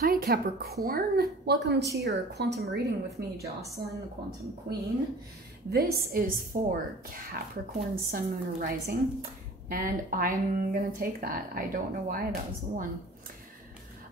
Hi Capricorn, welcome to your quantum reading with me, Jocelyn, the Quantum Queen. This is for Capricorn, Sun, Moon, Rising, and I'm gonna take that. I don't know why, that was the one.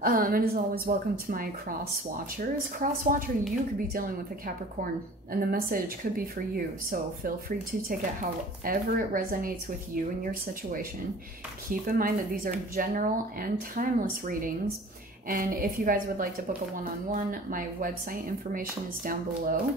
And as always, welcome to my cross watchers. Cross watcher, you could be dealing with a Capricorn, and the message could be for you, so feel free to take it however it resonates with you and your situation. Keep in mind that these are general and timeless readings. And if you guys would like to book a one-on-one, my website information is down below.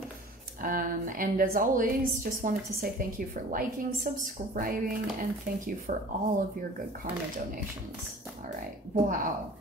And as always, just wanted to say thank you for liking, subscribing, and thank you for all of your good karma donations. All right. Wow.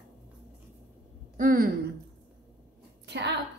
Cap.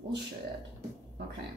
Bullshit. Okay.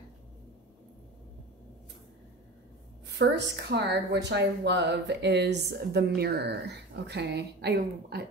First card, which I love, is the Mirror. Okay,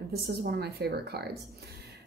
this is one of my favorite cards.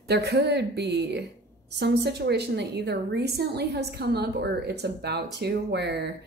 There could be some situation that either recently has come up or it's about to, where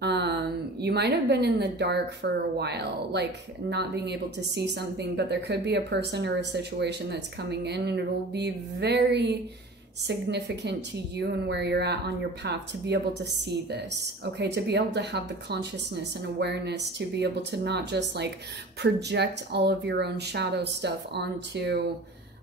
you might have been in the dark for a while, like not being able to see something, but there could be a person or a situation that's coming in, and it will be very significant to you and where you're at on your path to be able to see this, okay? To be able to have the consciousness and awareness to be able to not just like project all of your own shadow stuff onto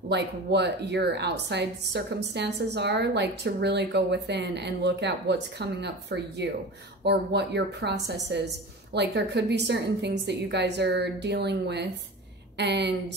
like what your outside circumstances are, like to really go within and look at what's coming up for you or what your process is. Like there could be certain things that you guys are dealing with, and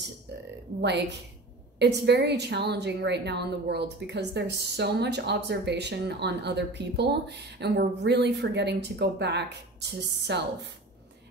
like it's very challenging right now in the world because there's so much observation on other people, and we're really forgetting to go back to self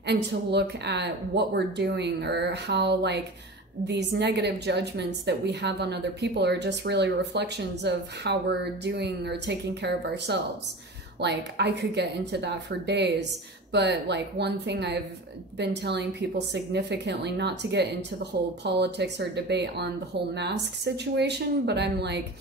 and to look at what we're doing, or how like these negative judgments that we have on other people are just really reflections of how we're doing or taking care of ourselves. Like I could get into that for days, but like one thing I've been telling people significantly, not to get into the whole politics or debate on the whole mask situation, but I'm like,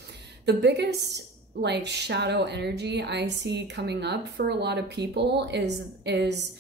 the biggest like shadow energy I see coming up for a lot of people is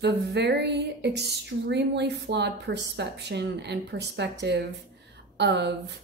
the very extremely flawed perception and perspective of,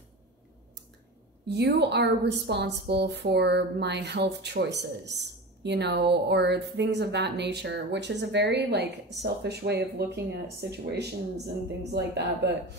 you are responsible for my health choices, you know, or things of that nature, which is a very like selfish way of looking at situations and things like that. But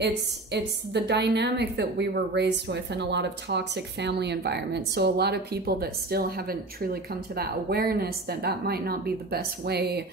it's the dynamic that we were raised with in a lot of toxic family environments. So a lot of people that still haven't truly come to that awareness that that might not be the best way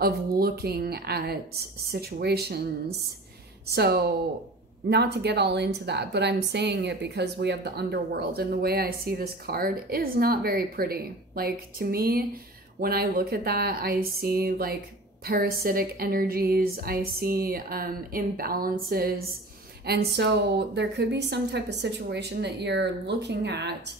of looking at situations. So not to get all into that, but I'm saying it because we have the underworld, and the way I see this card is not very pretty. Like to me, when I look at that, I see like parasitic energies, I see imbalances, and so there could be some type of situation that you're looking at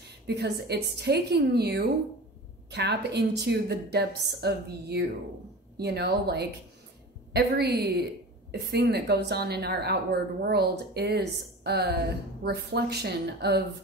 because it's taking you, Cap, into the depths of you, you know, like everything that goes on in our outward world is a reflection of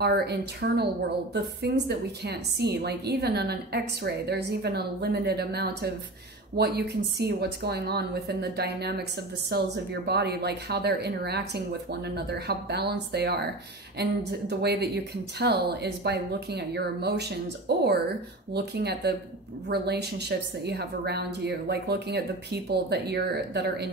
our internal world, the things that we can't see. Like even on an x-ray, there's even a limited amount of what you can see, what's going on within the dynamics of the cells of your body, like how they're interacting with one another, how balanced they are. And the way that you can tell is by looking at your emotions, or looking at the relationships that you have around you, like looking at the people that are in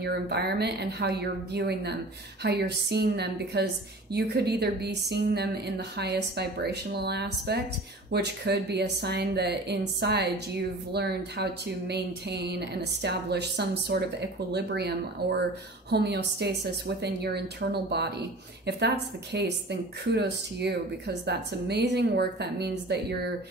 your environment and how you're viewing them, how you're seeing them, because you could either be seeing them in the highest vibrational aspect, which could be a sign that inside you've learned how to maintain and establish some sort of equilibrium or homeostasis within your internal body. If that's the case, then kudos to you, because that's amazing work. That means that you're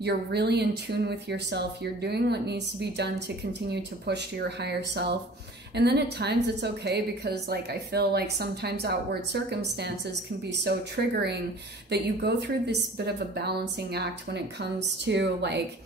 really in tune with yourself. You're doing what needs to be done to continue to push to your higher self. And then at times it's okay, because like I feel like sometimes outward circumstances can be so triggering that you go through this bit of a balancing act when it comes to like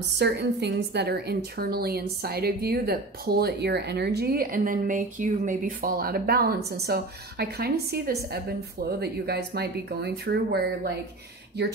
certain things that are internally inside of you that pull at your energy and then make you maybe fall out of balance. And so I kind of see this ebb and flow that you guys might be going through, where like you're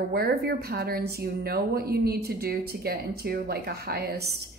aware of your patterns, you know what you need to do to get into like a highest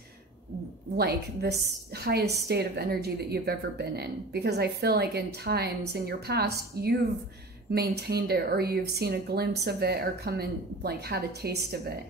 like this highest state of energy that you've ever been in, because I feel like in times in your past you've maintained it, or you've seen a glimpse of it, or come in, like, had a taste of it.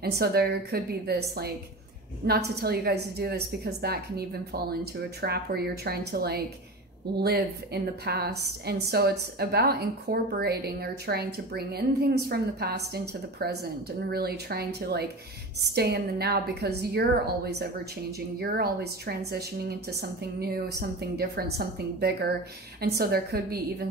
And so there could be this, like, not to tell you guys to do this, because that can even fall into a trap where you're trying to, like, live in the past. And so it's about incorporating or trying to bring in things from the past into the present, and really trying to, like, stay in the now, because you're always ever changing. You're always transitioning into something new, something different, something bigger. And so there could be even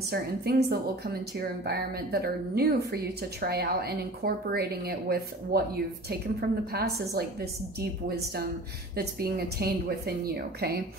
certain things that will come into your environment that are new for you to try out, and incorporating it with what you've taken from the past is like this deep wisdom that's being attained within you, okay?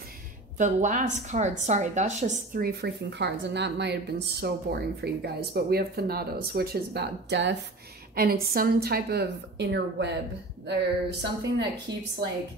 The last card, sorry, that's just 3 freaking cards, and that might have been so boring for you guys, but we have Thanatos, which is about death, and it's some type of inner web. There's something that keeps, like,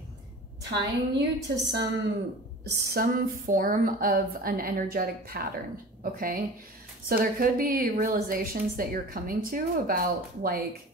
tying you to some form of an energetic pattern, okay? So there could be realizations that you're coming to about, like,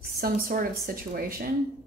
some sort of situation.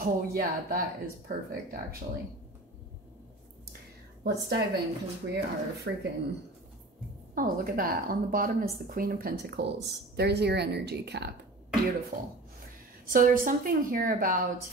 Oh yeah, that is perfect, actually. Let's dive in, because we are freaking... Oh, look at that. On the bottom is the Queen of Pentacles. There's your energy cap. Beautiful. So there's something here about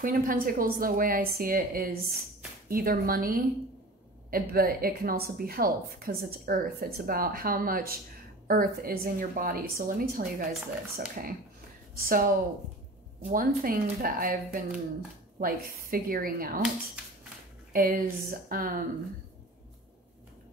Queen of Pentacles. The way I see it is either money, but it can also be health, because it's earth. It's about how much earth is in your body. So let me tell you guys this, okay? So one thing that I've been, like, figuring out is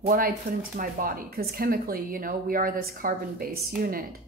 what I put into my body, because chemically, you know, we are this carbon-based unit.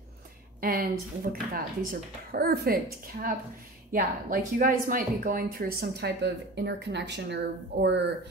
And look at that, these are perfect, Cap. Yeah, like, you guys might be going through some type of interconnection, or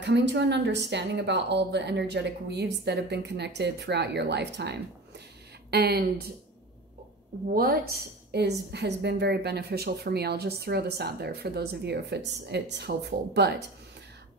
coming to an understanding about all the energetic weaves that have been connected throughout your lifetime. And what has been very beneficial for me, I'll just throw this out there for those of you if it's helpful, but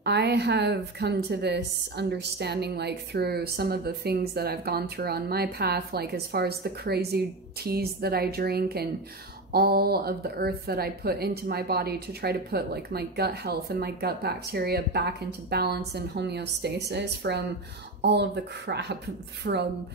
I have come to this understanding, like, through some of the things that I've gone through on my path, like as far as the crazy teas that I drink and all of the earth that I put into my body to try to put, like, my gut health and my gut bacteria back into balance and homeostasis from all of the crap from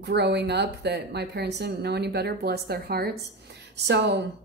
growing up that my parents didn't know any better, bless their hearts. So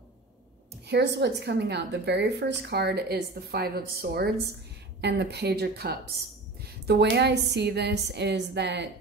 here's what's coming out. The very first card is the 5 of Swords and the Page of Cups. The way I see this is that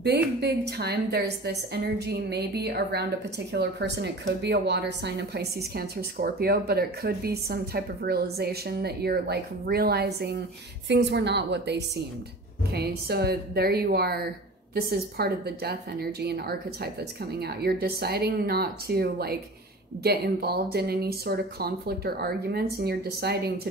big time there's this energy maybe around a particular person. It could be a water sign, a Pisces, Cancer, Scorpio, but it could be some type of realization that you're, like, realizing things were not what they seemed. Okay, so there you are. This is part of the death energy and archetype that's coming out. You're deciding not to, like, get involved in any sort of conflict or arguments, and you're deciding to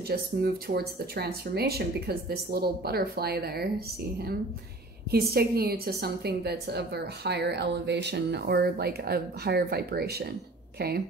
just move towards the transformation, because this little butterfly there, see him? He's taking you to something that's of a higher elevation, or like a higher vibration, okay?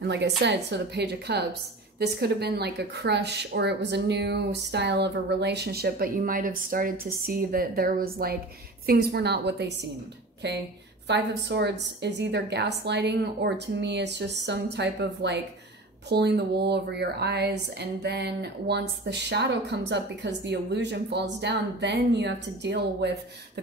And like I said, so the Page of Cups, this could have been like a crush, or it was a new style of a relationship, but you might have started to see that there was, like, things were not what they seemed, okay? 5 of Swords is either gaslighting, or to me it's just some type of, like, pulling the wool over your eyes. And then once the shadow comes up, because the illusion falls down, then you have to deal with the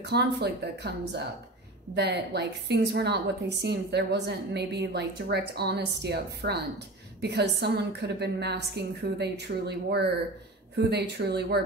conflict that comes up, that, like, things were not what they seemed. There wasn't maybe, like, direct honesty up front, because someone could have been masking who they truly were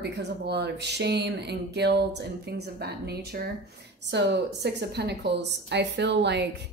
because of a lot of shame and guilt and things of that nature. So 6 of Pentacles, I feel like,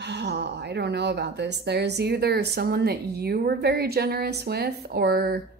oh, I don't know about this. There's either someone that you were very generous with, or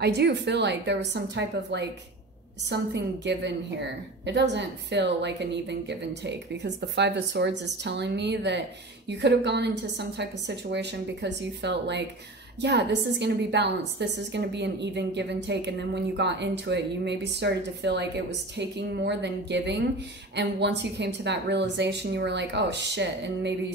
I do feel like there was some type of, like, something given here. It doesn't feel like an even give and take, because the 5 of Swords is telling me that you could have gone into some type of situation because you felt like, yeah, this is going to be balanced, this is going to be an even give and take. And then when you got into it, you maybe started to feel like it was taking more than giving. And once you came to that realization, you were like, oh shit, and maybe you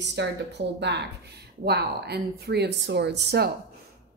started to pull back. Wow. And 3 of Swords. So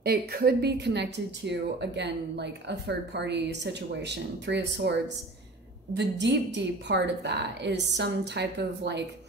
it could be connected to, again, like a third party situation. 3 of Swords. The deep part of that is some type of, like,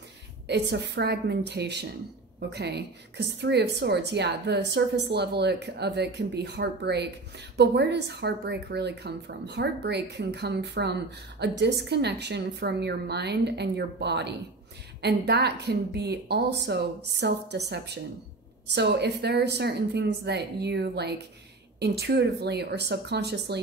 it's a fragmentation. okay? Because Three of Swords, yeah, the surface level of it can be heartbreak, but where does heartbreak really come from? Heartbreak can come from a disconnection from your mind and your body, and that can be also self-deception. So if there are certain things that you like intuitively or subconsciously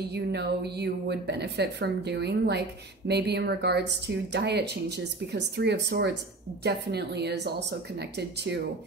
you would benefit from doing, like maybe in regards to diet changes, because Three of Swords definitely is also connected to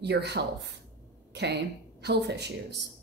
your health, okay? Health issues.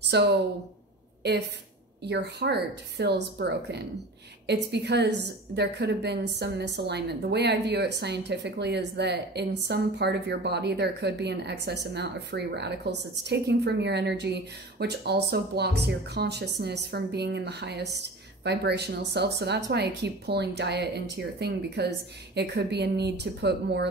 So if your heart feels broken, it's because there could have been some misalignment. The way I view it scientifically is that in some part of your body, there could be an excess amount of free radicals that's taking from your energy, which also blocks your consciousness from being in the highest vibrational self. So that's why I keep pulling diet into your thing, because it could be a need to put more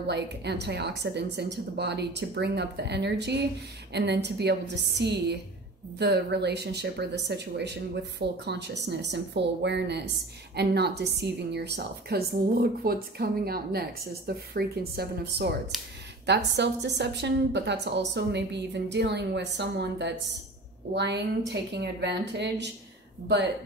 like antioxidants into the body to bring up the energy, and then to be able to see the relationship or the situation with full consciousness and full awareness, and not deceiving yourself. Because look what's coming out next is the freaking Seven of Swords. That's self-deception, but that's also maybe even dealing with someone that's lying, taking advantage, but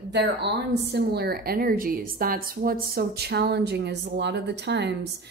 they're on similar energies. That's what's so challenging, is a lot of the times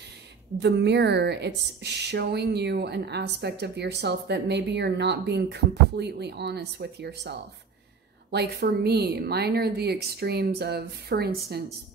the mirror, it's showing you an aspect of yourself that maybe you're not being completely honest with yourself. Like for me, mine are the extremes of, for instance,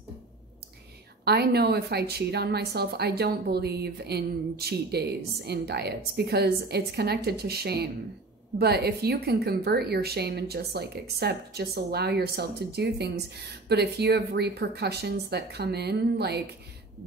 I know if I cheat on myself, I don't believe in cheat days in diets, because it's connected to shame. But if you can convert your shame and just like accept, just allow yourself to do things. But if you have repercussions that come in, like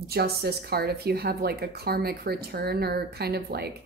Justice card, if you have like a karmic return, or kind of like,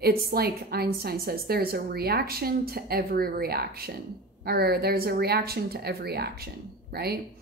it's like Einstein says, there's a reaction to every reaction, or there's a reaction to every action, right?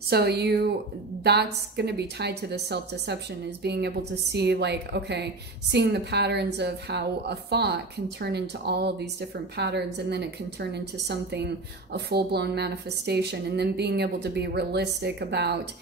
So that's going to be tied to the self-deception, is being able to see like, okay, seeing the patterns of how a thought can turn into all of these different patterns, and then it can turn into something, a full-blown manifestation, and then being able to be realistic about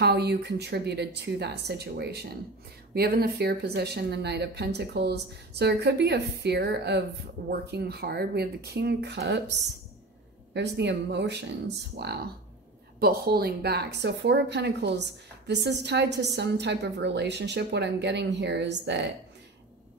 how you contributed to that situation. We have in the fear position the Knight of Pentacles. So there could be a fear of working hard. We have the King of Cups. There's the emotions. Wow. But holding back. So Four of Pentacles, this is tied to some type of relationship. What I'm getting here is that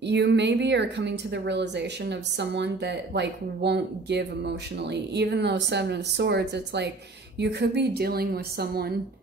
you maybe are coming to the realization of someone that like won't give emotionally. Even though Seven of Swords, it's like you could be dealing with someone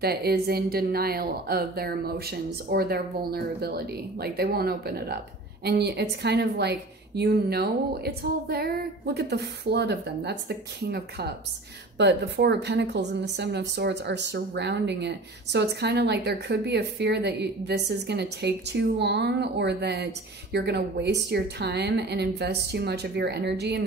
that is in denial of their emotions or their vulnerability. Like they won't open it up. And it's kind of like, you know, it's all there. Look at the flood of them. That's the King of Cups. But the Four of Pentacles and the Seven of Swords are surrounding it. So it's kind of like there could be a fear that this is going to take too long, or that you're going to waste your time and invest too much of your energy, and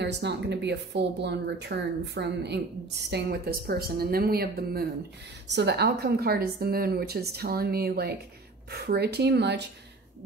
there's not going to be a full-blown return from staying with this person. And then we have the Moon. So the outcome card is the Moon, which is telling me like pretty much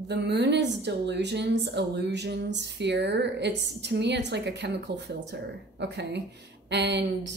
the Moon is delusions, illusions, fear. To me, it's like a chemical filter, okay? And,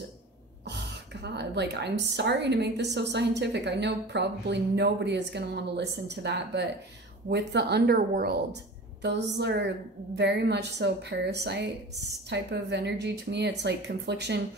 oh God, like, I'm sorry to make this so scientific. I know probably nobody is going to want to listen to that, but with the underworld, those are very much so parasites type of energy to me. It's like confliction.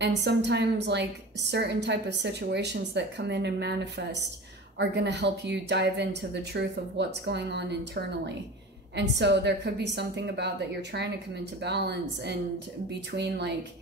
And sometimes, like, certain type of situations that come in and manifest are going to help you dive into the truth of what's going on internally. And so there could be something about that you're trying to come into balance, and between like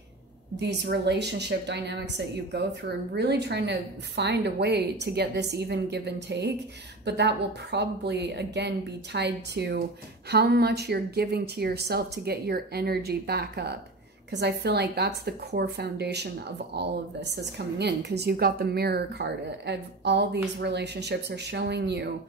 these relationship dynamics that you go through, and really trying to find a way to get this even give and take. But that will probably again be tied to how much you're giving to yourself to get your energy back up. Because I feel like that's the core foundation of all of this is coming in. Because you've got the Mirror card. And all these relationships are showing you,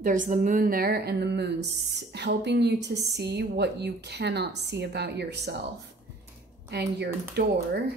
there's the Moon there, and the Moon's helping you to see what you cannot see about yourself. And your door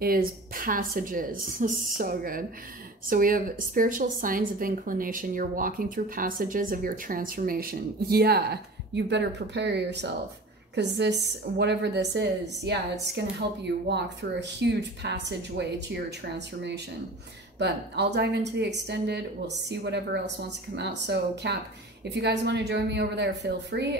is passages. This is so good. So we have spiritual signs of inclination. You're walking through passages of your transformation. Yeah, you better prepare yourself. Because this, whatever this is, yeah, it's going to help you walk through a huge passageway to your transformation. But I'll dive into the extended. We'll see whatever else wants to come out. So, Cap, If you guys want to join me over there, feel free.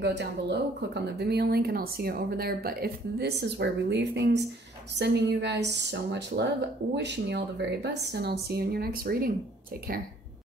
Go down below, click on the Vimeo link, and I'll see you over there. But if this is where we leave things, sending you guys so much love, wishing you all the very best, and I'll see you in your next reading. Take care.